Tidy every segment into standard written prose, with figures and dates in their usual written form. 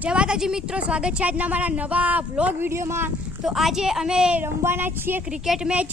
જય માતાજી મિત્રો, સ્વાગત છે આજના અમારા નવા વ્લોગ વિડીયોમાં। તો આજે અમે રમવાના છીએ ક્રિકેટ મેચ,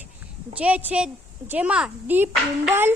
જે છે જેમાં દીપ હુંબલ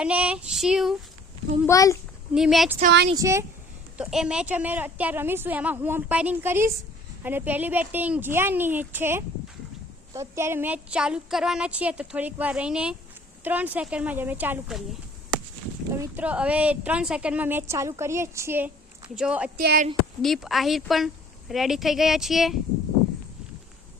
અને શિવ હુંબલની મેચ થવાની છે। તો એ મેચ અમે અત્યારે રમીશું। એમાં હું અમ્પાયરિંગ કરીશ અને પહેલી બેટિંગ જીયાનની છે। તો અત્યારે મેચ ચાલુ કરવાના છીએ, તો થોડીક વાર રહીને 3 સેકન્ડમાં જ અમે ચાલુ કરીએ। તો મિત્રો હવે 3 સેકન્ડમાં મેચ ચાલુ કરીએ છીએ। જો અત્યારે દીપ આહિર પણ રેડી થઈ ગયા છીએ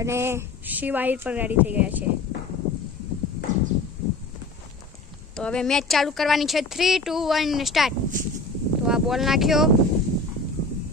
અને શિવ આહિર પણ રેડી થઈ ગયા છે। તો હવે મેચ ચાલુ કરવાની છે। 3, 2, 1 સ્ટાર્ટ। તો આ બોલ નાખ્યો,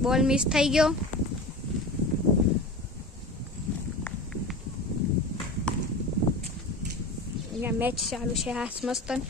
બોલ મિસ થઈ ગયો। અહીંયા મેચ ચાલુ છે। હાસ મસ્તન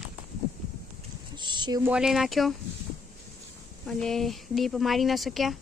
શિવ બોલે નાખ્યો અને દીપ મારી ના શક્યા।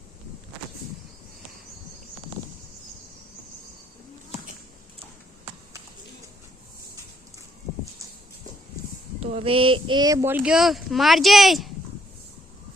તો હવે એ બોલ ગયો, મારજે,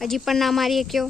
હજી પણ ના મારી શક્યો।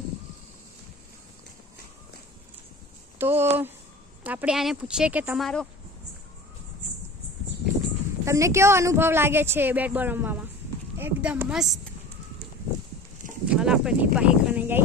તો આપણે આને પૂછીએ કે તમને કેવો અનુભવ લાગે છે બેટ બોલ રમવામાં? एकदम मस्त। હાલ આપણે દીપ આહિર કરીને જઈએ।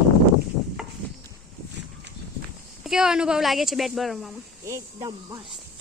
કેવો અનુભવ લાગે છે બેટ બોલ રમવામાં? एकदम मस्त।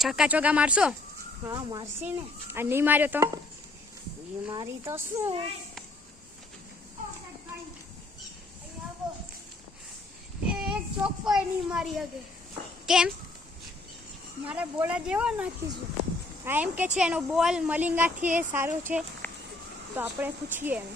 છક્કા ચોગ્ગા મારશો? हाँ मारसी ने। આ નહીં માર્યો તો? ये मारी तो शू एक ચોક્કો नहीं मारी अगे। કેમ? मारे बोला जेवा नाखीशु। આ એમ કે છે એનો બોલ મલિંગાથી સારો છે, તો આપણે પૂછીએ એને।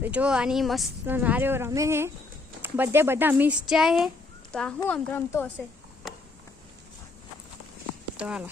તો જો આની મસ્ત નાર્યો રમે હે, બધા મિસ જાય હે, તો આ હું આમ રમતો હશે। તો હાલો,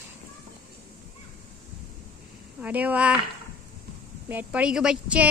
અરે વાહ, બેટ પડી ગયું બચ્ચે।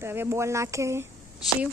તો હવે બોલ નાખે શિવ,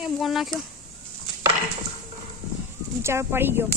એ બોલ નાખ્યો, બિચારો પડી ગયો।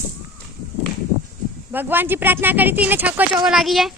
ભગવાનથી પ્રાર્થના કરી હતી ને છક્કો ચોગ્ગો લાગી જાય।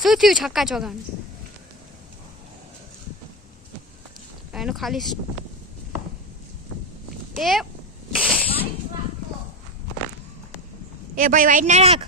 શું થયું છક્કા ચોગ્ગાનું? એનું ખાલી એ ભાઈ વાઈડ ના રાખ।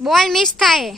બોલ મિસ થાય।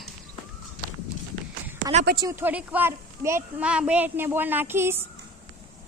આના પછી હું થોડીક વાર બેટ ને બોલ નાખીશ।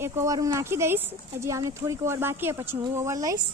એક ઓવર હું નાખી દઈશ, હજી આમને થોડીક ઓવર બાકી છે, પછી હું ઓવર લઈશ।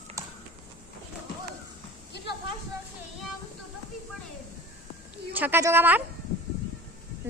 છક્કા ચોગ્ગા માર,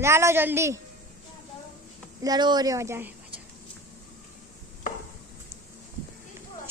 લાલો જલ્દી, લડો રે જાય પાછા।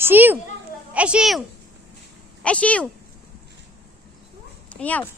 શિવ, એ શિવ, એ શિવ, અહીંયા આવ।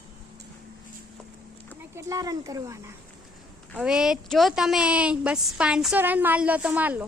કેટલા રન કરવાના? હવે જો તમે બસ 500 રન માર લો તો માર લો,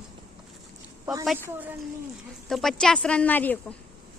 500 રન नहीं તો 50 રન મારી શકો।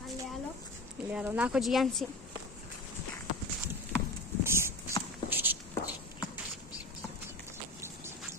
हाले हालो લે નાખો જીયાનસી।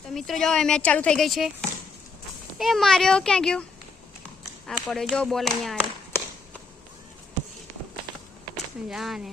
તો મિત્રો જો મેચ ચાલુ થઈ ગઈ છે। એ માર્યો, ક્યાં ગયો? આ પડ્યો, જો બોલ અહીંયા આવ્યો। જાને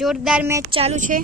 જોરદાર મેચ ચાલુ છે।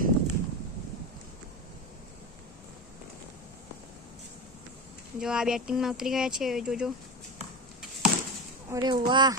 જો આ બેટિંગમાં ઉતરી ગયા છે, જોજો। અરે વાહ,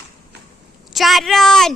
4 રન,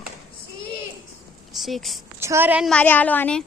6 રન મારે। હાલો આને,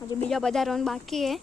હજી બીજા બધા રન બાકી હે।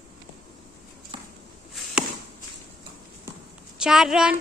4 રન,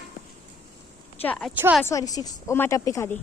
6 સોરી 6, ઓમાં ટપ્પી ખાધી।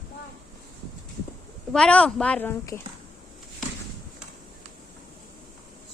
વારો 12 રન, ઓકે,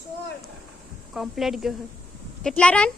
16 કમ્પ્લીટ ગયો। કેટલા રન?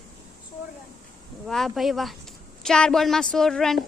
16 રન। વાહ ભાઈ વાહ, 4 બોલમાં 16 રન।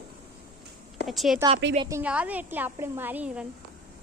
પછી એ તો આપણી બેટિંગ આવે એટલે આપણે મારી રન।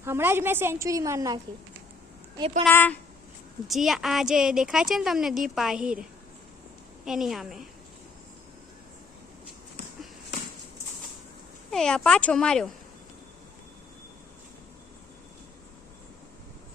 હમણાં જ મેં સેન્ચુરી માર નાખી। એ પણ આ જે દેખાય છે ને તમને દીપ આહિર, એની સામે। એ આ પાછો માર્યો,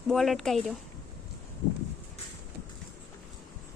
બોલ અટકાઈ રહ્યો।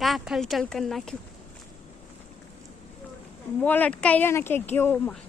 કા ખલચલ કરી નાખ્યું. બોલ અટકાઈ રહ્યો ને કે ગયો માં.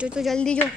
જો તો જલ્દી જો.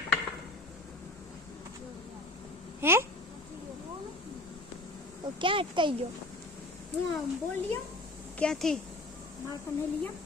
હે તો ક્યાં અટકાઈ ગયો? હું આમ બોલ્યો ક્યાંથી? માર કને લિયા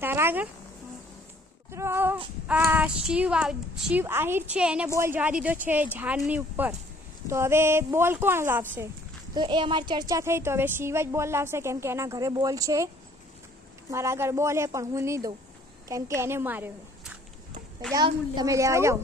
તારા આગળ? મિત્રો આ શિવ આહિર છે, એને બોલ જવા દીધો છે ઝાડની ઉપર. તો હવે બોલ કોણ લાવશે? તો એ અમારી ચર્ચા થઈ. તો હવે શિવ જ બોલ લાવશે, કેમ કે એના ઘરે બોલ છે. મારા આગળ બોલ છે પણ હું નહીં દઉં, કેમ કે એને માર્યો. તો જાઓ તમે લેવા જાઓ.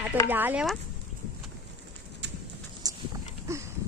હા તો જા લેવા.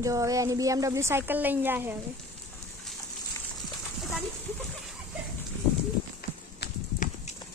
જો હવે એની BMW સાયકલ લઈને જાય. હવે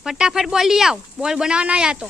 ફટાફટ બોલ લઈ આવ. બોલ બનાવવા ના જાતો.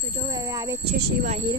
તો જો હવે આવે છે શિવ આહિર.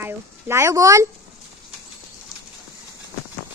આયો લાયો બોલ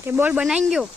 કે બોલ બનાવી ગયો?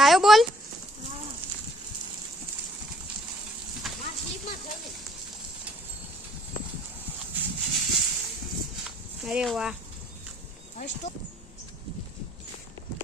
લાયો બોલ? अरे वाह.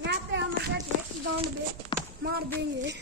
यहाँ पे हम ग्राउंड पे मार देंगे.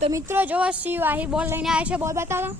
તો મિત્રો જો શિવ આહિર બોલ લઈને આવ્યા છે. બોલ બતાવો.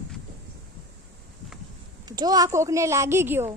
જો આ કોકને લાગી ગયો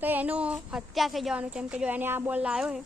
તો એનો હત્યા થઈ જવાનું, કેમ કે જો એને આ બોલ લાવ્યો છે.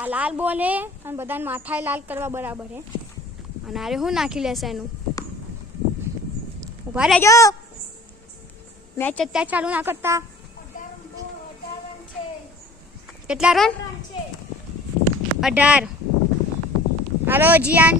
આ લાલ બોલ છે અને બધાને માથાએ લાલ કરવા બરાબર છે. અને આરે હું નાખી લેશે એનું. ઉભા રહેજો. મેચ અત્યારે ચાલુ ના કરતા. કેટલા રન? 18. હાલો જીયાન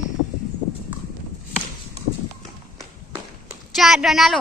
4 રન હાલો.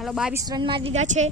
22 રન મારી દીધા છે.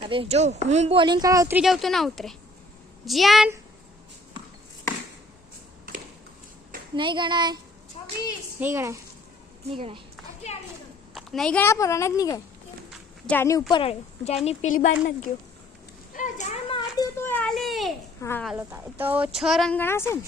હવે જો હું બોલિંગ કરવા ઉતરી જાઉં તો ના ઉતરે. જીયાન નહીં ગણાય. નહીં ગણાય. નહીં ગણાય પણ રન જ નહીં ગયો. ઝાડની ઉપર આવ્યો. ઝાડની પેલી બાર નથી ગયો. હા હાલો તો 6 રન ગણાશે ને.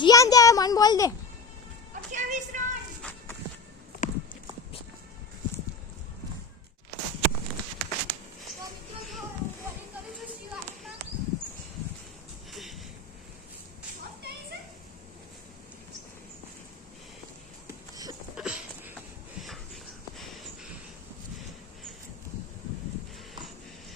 જીયાન દે મન બોલ દે. 28 રન.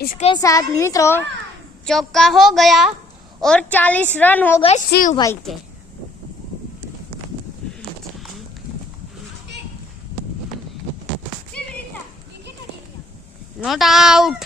इसके साथ मित्रों चौका हो गया और 40 रन हो गए शिव भाई के। Not out.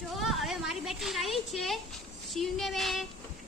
જો હવે મારી બેટિંગ આવી છે. શિવને તમને મેં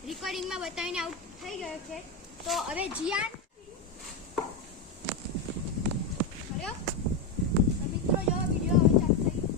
રેકોર્ડિંગમાં બતાવીને આઉટ થઈ ગયો છે. તો હવે જીયાન કર્યો તો મિત્રો જો વિડિયો હવે ચાલુ થઈ ગયો.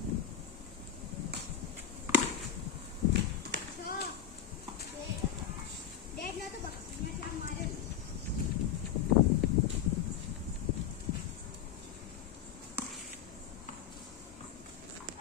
ડેડ નતો બસ અહીંયા આમ મારે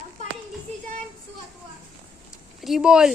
અમ્પાયરિંગ ડિસિઝન શું હતું આ? રીબોલ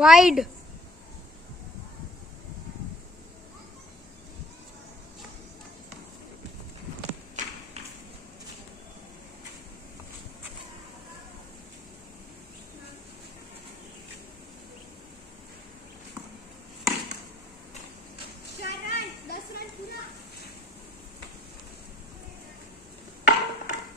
વાઇડ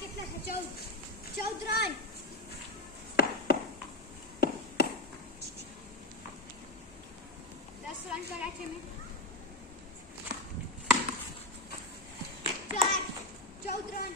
કેટલા છે? 14 રન. દસ રન કર્યા છે મેં. 14 રન.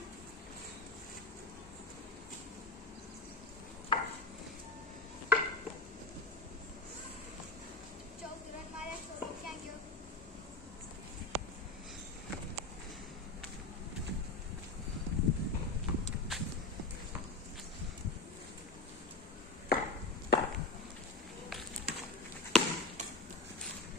મારે સોલો ક્યાં ગયો?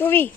ચોવી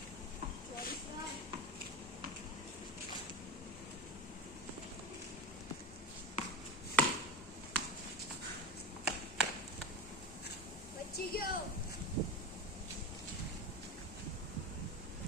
બચી ગયો.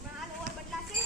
હાલ ઓવર બદલાશે.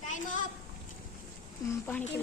Time up. પાણી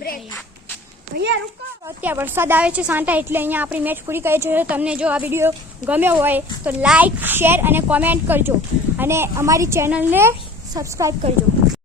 ભૈયા રૂકો. અત્યારે વરસાદ આવે છે સાંટા, એટલે અહીંયા આપણી મેચ પૂરી કરી છે. તમને જો આ વિડીયો ગમ્યો હોય તો લાઈક, શેર અને કોમેન્ટ કરજો અને અમારી ચેનલને સબસ્ક્રાઈબ કરજો.